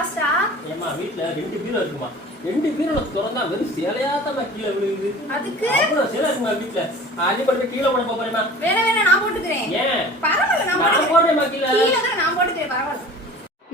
ஃபாஸ்டா? ஏமா வீட்ல 2 பீரோ இருக்குமா, 2 பீரோல திறந்தா வெறும் சேலையாத்தமா கீழே விழுகுது. அதுக்கு அவ்வளவு சேலை இருக்குமா வீட்ல? அள்ளி போட்டு கீழே போட போறேமா? வேணா நான் போட்டுக்கிறேன். ஏன்? பரவாயில்ல நான் போடுறேமா கீழே. நான் போட்டுக்கிறேன் பரவாயில்ல.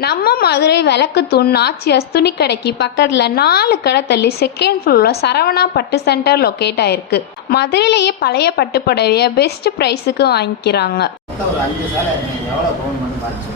நம்ம மதுரை விளக்கு தூண் நாச்சியாஸ் துணி கடைக்கு பக்கத்தில் 4 கடை தள்ளி செகண்ட் ஃப்ளோரில் சரவணா பட்டு சென்டர் லொக்கேட் ஆயிருக்கு. மதுரையிலேயே பழைய பட்டு புடவைய பெஸ்ட் ப்ரைஸுக்கு வாங்கிக்கிறாங்க. ஒரு 5 சேலை எவ்வளோ பவுன் பண்ணி பார்த்து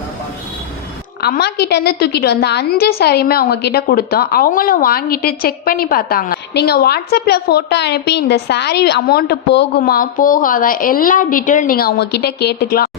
அம்மா கிட்டேருந்து தூக்கிட்டு வந்து 5 சாரியுமே அவங்க கிட்ட கொடுத்தோம். அவங்களும் வாங்கிட்டு செக் பண்ணி பார்த்தாங்க. நீங்கள் வாட்ஸ்அப்பில் ஃபோட்டோ அனுப்பி இந்த சாரீ அமௌண்ட்டு போகுமா போகாதா எல்லா டீட்டெயில் நீங்கள் அவங்க கிட்ட கேட்டுக்கலாம்.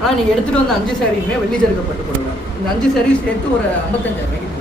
ஆனால் நீங்கள் எடுத்துகிட்டு வந்த 5 சாரியுமே வெள்ளி ஜரிகை பட்டு போடுவேன். இந்த 5 சாரி சேர்த்து ஒரு 55,000 ரூபாய்க்கு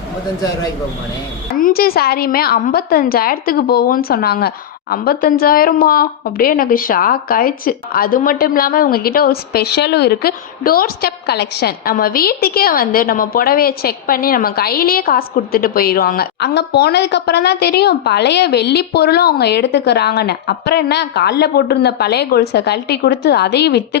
55,000 ரூபாய்க்கு போகுமானே. 5 சாரியுமே 55,000க்கு போகும்னு சொன்னாங்க. 55,000மா? அப்படியே எனக்கு ஷாக் ஆயிடுச்சு. அது மட்டும் இல்லாமல் இவங்க கிட்ட ஒரு ஸ்பெஷலும் இருக்குது. Door step collection. நம்ம வீட்டுக்கே வந்து நம்ம புடவையை செக் பண்ணி நம்ம கையிலேயே காசு கொடுத்துட்டு போயிடுவாங்க. அங்கே போனதுக்கப்புறம் தான் தெரியும் பழைய வெள்ளி பொருளும் அவங்க எடுத்துக்கிறாங்கன்னு. அப்புறம் என்ன, காலில் போட்டிருந்த பழைய கொலுசை கழட்டி கொடுத்து அதையும் விற்று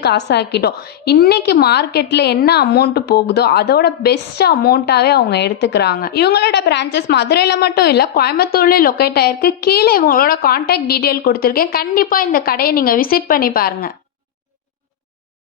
காசாக்கிட்டோம். இன்னைக்கு மார்க்கெட்டில் என்ன அமௌண்ட்டு போகுதோ அதோட பெஸ்ட் அமௌண்ட்டாகவே அவங்க எடுத்துக்கிறாங்க. இவங்களோட பிரான்ச்சஸ் மதுரையில் மட்டும் இல்லை, கோயம்புத்தூர்லேயும் லொக்கேட் ஆயிருக்கு. கீழே இவங்களோட கான்டாக்ட் டீட்டெயில் கொடுத்துருக்கேன். கண்டிப்பாக இந்த கடையை நீங்கள் விசிட் பண்ணி பாருங்கள்.